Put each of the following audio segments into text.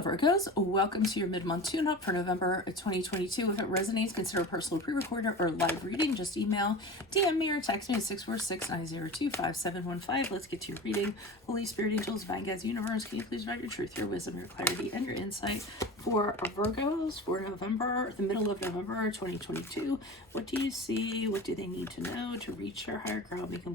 Hello Virgos, welcome to your mid-month tune-up for November 2022. If it resonates, consider a personal pre-recorded or live reading. Just email, DM me, or text me at 646-902-5715. Let's get to your reading. Holy Spirit, angels, divine guides, universe, can you please write your truth, your wisdom, your clarity, and your insight for Virgos for November, the middle of November 2022. What do you see? What do they need to know to reach their higher ground, make them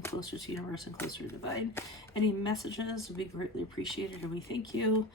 closer to universe and closer to divine? Any messages would be greatly appreciated, and we thank you.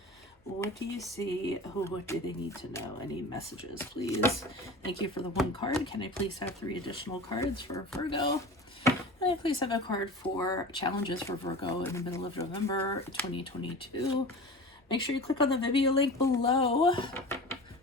What do you see? Oh, what do they need to know? Any messages, please? Thank you for the one card. Can I please have 3 additional cards for Virgo? Can I please have a card for challenges for Virgo in the middle of November 2022? Make sure you click on the video link below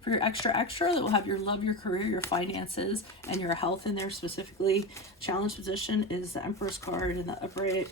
for your extra that will have your love, your career, your finances, and your health in there specifically. Challenge position is the Empress card in the upright.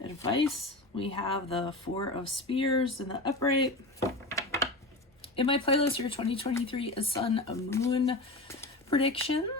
Advice, we have the 4 of Spears in the upright. In my playlist, your 2023 is Sun, Moon predictions.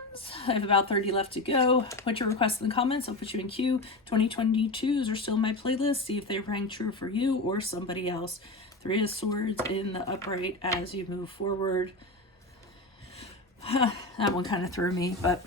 I have about 30 left to go. Put your requests in the comments. I'll put you in queue. 2022s are still in my playlist. See if they rang true for you or somebody else. 3 of Swords in the upright as you move forward. That one kind of threw me, but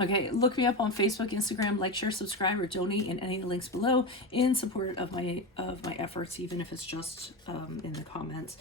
okay, look me up on Facebook, Instagram, like, share, subscribe, or donate in any of the links below in support of my efforts, even if it's just in the comments.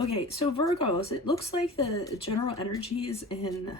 Okay, so Virgos, it looks like the general energies in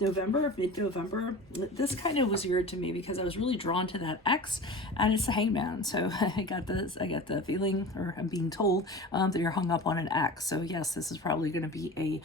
November, mid-November, this kind of was weird to me because I was really drawn to that X, and it's the Hangman. So I got the feeling, or I'm being told, that you're hung up on an X. So yes, this is probably going to be a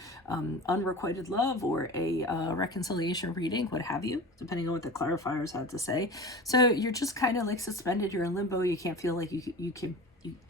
unrequited love or a reconciliation reading, what have you, depending on what the clarifiers had to say. So you're just kind of like suspended. You're in limbo. You can't feel like you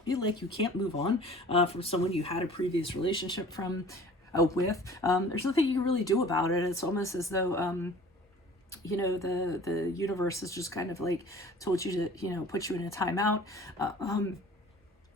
feel like you can't move on from someone you had a previous relationship with. There's nothing you can really do about it. It's almost as though you know, the universe has just kind of like told you to, you know, put you in a timeout,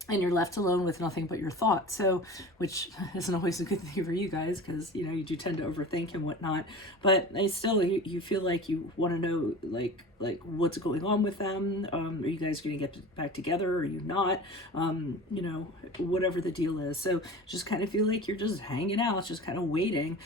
and you're left alone with nothing but your thoughts. So, which isn't always a good thing for you guys, because, you know, you do tend to overthink and whatnot. But I still, you feel like you want to know, like what's going on with them. Are you guys going to get back together? Or are you not? You know, whatever the deal is. So just kind of feel like you're just hanging out, just kind of waiting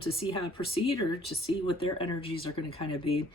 to see how to proceed, or to see what their energies are going to kind of be.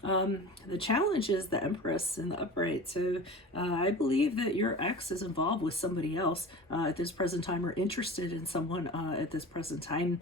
The challenge is the Empress in the upright. So I believe that your ex is involved with somebody else at this present time, or interested in someone at this present time.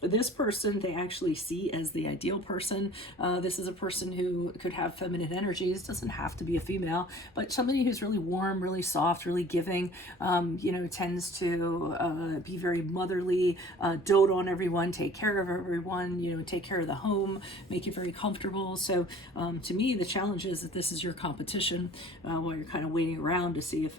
This person they actually see as the ideal person. This is a person who could have feminine energies, doesn't have to be a female, but somebody who's really warm, really soft, really giving, you know, tends to be very motherly, dote on everyone, take care of everyone, you know, take care of the home, make you very comfortable. So to me, the challenge is that this is your competition while you're kind of waiting around to see if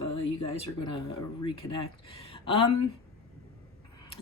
you guys are going to reconnect.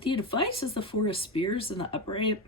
The advice is the 4 of Spears in the upright.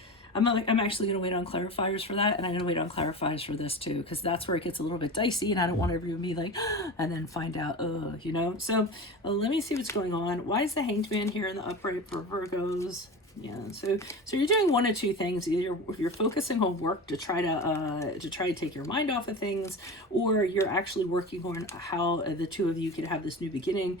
I'm actually going to wait on clarifiers for that, and I'm going to wait on clarifiers for this too, because that's where it gets a little bit dicey, and I don't want everyone to be like, and then find out, you know. So let me see what's going on. Why is the Hanged Man here in the upright for Virgos? Yeah, so you're doing one of 2 things. Either you're focusing on work to try to take your mind off of things, or you're actually working on how the 2 of you could have this new beginning,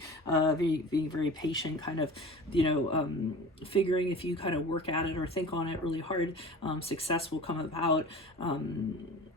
being very patient, kind of, you know, figuring if you kind of work at it or think on it really hard, success will come about,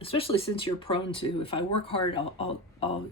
especially since you're prone to, if I work hard, I'll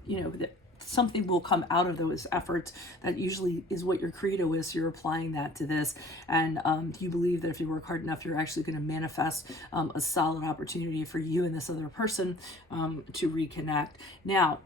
you know, something will come out of those efforts. That usually is what your credo is. So you're applying that to this, and you believe that if you work hard enough, you're actually going to manifest a solid opportunity for you and this other person to reconnect. Now,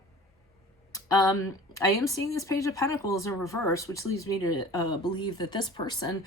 I am seeing this Page of Pentacles in reverse, which leads me to believe that this person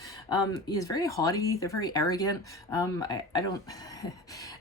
is very haughty. They're very arrogant. I don't,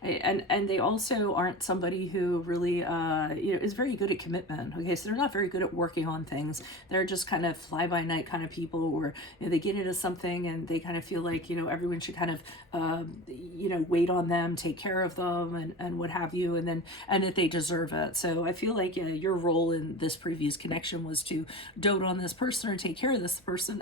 and they also aren't somebody who really, you know, is very good at commitment. Okay, so they're not very good at working on things. They're just kind of fly-by-night kind of people, or, you know, they get into something and they kind of feel like, you know, everyone should kind of, you know, wait on them, take care of them, and what have you, and that they deserve it. So I feel like your role in this this previous connection was to dote on this person or take care of this person,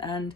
and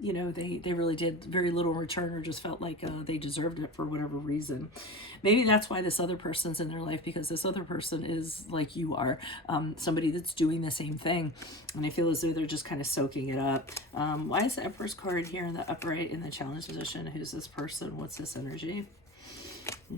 you know, they really did very little in return, or just felt like they deserved it for whatever reason. Maybe that's why this other person's in their life, because this other person is like you are, somebody that's doing the same thing, and I feel as though they're just kind of soaking it up. Why is the Empress card here in the upright in the challenge position? Who's this person? What's this energy?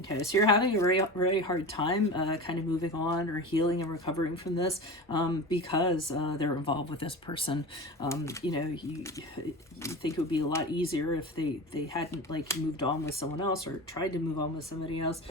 Okay, so you're having a very, very hard time kind of moving on or healing and recovering from this, because they're involved with this person. You know, you think it would be a lot easier if they hadn't like moved on with someone else or tried to move on with somebody else.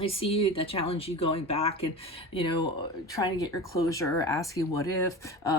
I see that challenge you going back and, you know, trying to get your closure, asking what if,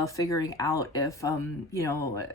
figuring out if, you know,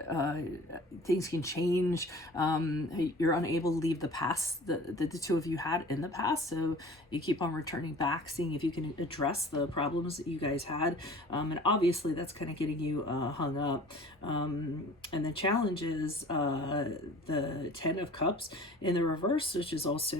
things can change. You're unable to leave the past that the two of you had in the past. So you keep on returning back, seeing if you can address the problems that you guys had. And obviously that's kind of getting you hung up. And the challenge is the 10 of Cups in the reverse, which is also,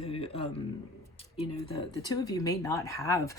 you know, the two of you may not have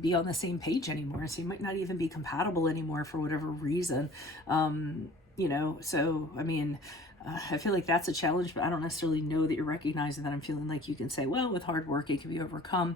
be on the same page anymore, so you might not even be compatible anymore for whatever reason. You know, so I mean, I feel like that's a challenge, but I don't necessarily know that you're recognizing that. I'm feeling like you can say, well, with hard work it can be overcome,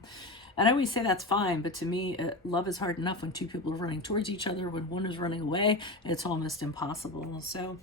and I always say that's fine, but to me, love is hard enough when two people are running towards each other. When one is running away, it's almost impossible. So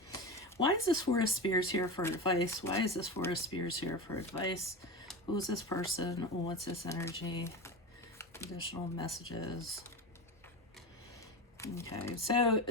why is this Four of Spears here for advice? Why is this Four of Spears here for advice? Who's this person? What's this energy? Additional messages. Okay, so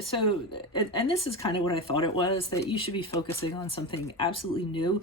and this is kind of what I thought it was, that you should be focusing on something absolutely new,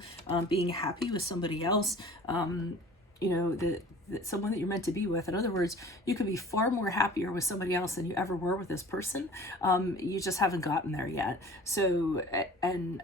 being happy with somebody else, you know, that someone that you're meant to be with. In other words, you could be far more happier with somebody else than you ever were with this person. You just haven't gotten there yet. So, and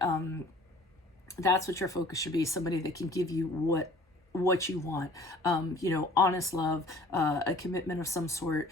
that's what your focus should be, somebody that can give you what you want, you know, honest love, a commitment of some sort,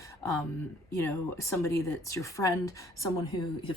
you know, somebody that's your friend, someone who your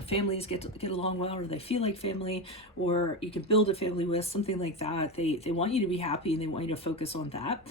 families get along well, or they feel like family, or you can build a family with, something like that. They want you to be happy, and they want you to focus on that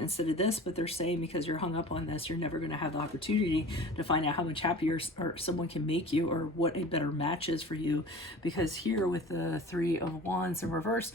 instead of this. But they're saying, because you're hung up on this, you're never going to have the opportunity to find out how much happier or someone can make you, or what a better match is for you. Because here with the Three of Wands in reverse,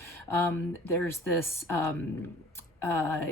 there's this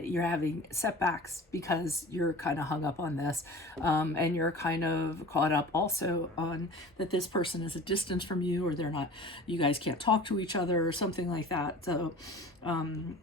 you're having setbacks because you're kind of hung up on this, and you're kind of caught up also on that this person is a distance from you, or they're not, you guys can't talk to each other or something like that. So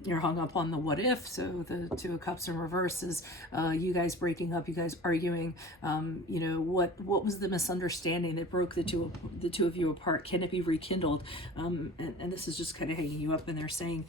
you're hung up on the what if. So the Two of Cups in reverse is you guys breaking up, you guys arguing. You know, what was the misunderstanding that broke the two of you apart? Can it be rekindled? And this is just kind of hanging you up, and they're saying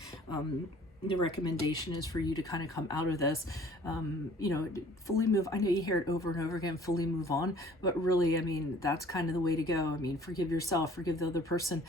the recommendation is for you to kind of come out of this, you know, fully move. I know you hear it over and over again, fully move on, but really, I mean, that's kind of the way to go. I mean, forgive yourself, forgive the other person,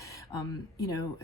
you know,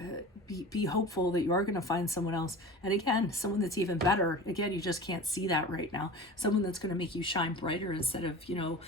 be hopeful that you are going to find someone else. And again, someone that's even better. Again, you just can't see that right now. Someone that's going to make you shine brighter instead of, you know,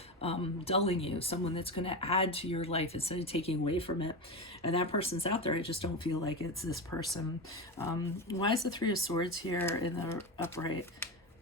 dulling you. Someone that's going to add to your life instead of taking away from it. And that person's out there. I just don't feel like it's this person. Why is the Three of Swords here in the upright?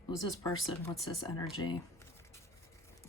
Who's this person? What's this energy?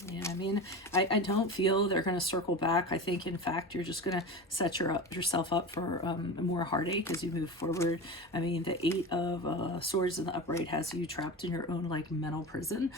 Yeah, I mean, I don't feel they're going to circle back. I think, in fact, you're just going to set yourself up for more heartache as you move forward. I mean, the Eight of Swords in the upright has you trapped in your own, like, mental prison.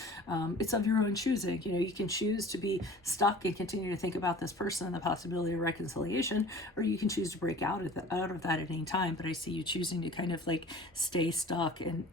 It's of your own choosing. You know, you can choose to be stuck and continue to think about this person and the possibility of reconciliation, or you can choose to break out of that at any time. But I see you choosing to kind of, like, stay stuck, and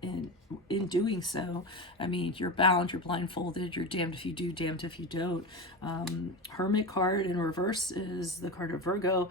in doing so, I mean, you're bound, you're blindfolded, you're damned if you do, damned if you don't. Hermit card in reverse is the card of Virgo,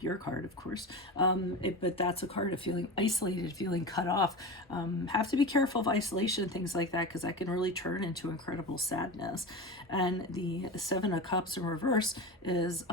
your card, of course, but that's a card of feeling isolated, feeling cut off. Have to be careful of isolation and things like that, because that can really turn into incredible sadness. And the Seven of Cups in reverse is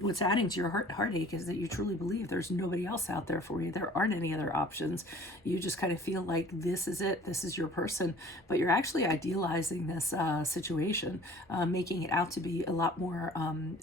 what's adding to your heartache is that you truly believe there's nobody else out there for you. There aren't any other options. You just kind of feel like this is it, this is your person, but you're actually idealizing this situation, making it out to be a lot more,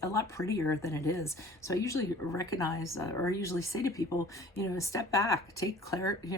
a lot prettier than it is. So I usually recommend recognize, or I usually say to people, step back, take clarity,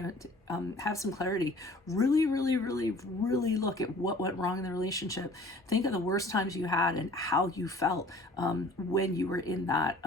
have some clarity, really, really, really, really look at what went wrong in the relationship. Think of the worst times you had and how you felt when you were in that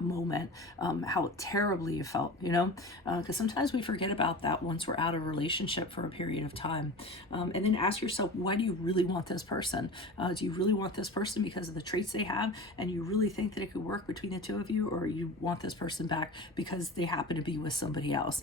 moment, how terribly you felt, because sometimes we forget about that once we're out of a relationship for a period of time. And then ask yourself, why do you really want this person? Do you really want this person because of the traits they have, and you really think that it could work between the two of you, or you want this person back because they happen to be with somebody else?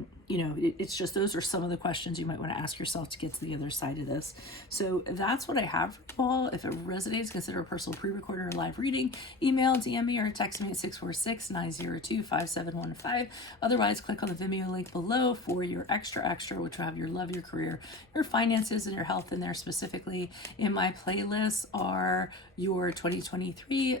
It's just, those are some of the questions you might want to ask yourself to get to the other side of this. So that's what I have for you all. If it resonates, consider a personal pre-recorded or live reading. Email, DM me, or text me at 646-902-5715. Otherwise, click on the Vimeo link below for your extra, which will have your love, your career, your finances, and your health in there specifically. In my playlists are your 2023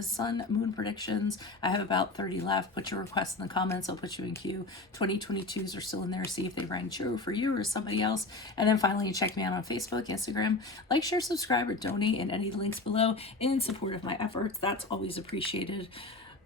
sun moon predictions. I have about 30 left. Put your requests in the comments. I'll put you in queue. 2022s are still in there. See if they rang true for you or somebody else. And then finally, check me out on Facebook, Instagram. Like, share, subscribe, or donate in any links below in support of my efforts. That's always appreciated.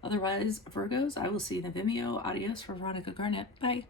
Otherwise, Virgos, I will see you in the Vimeo. Adios for Veronica Garnet. Bye.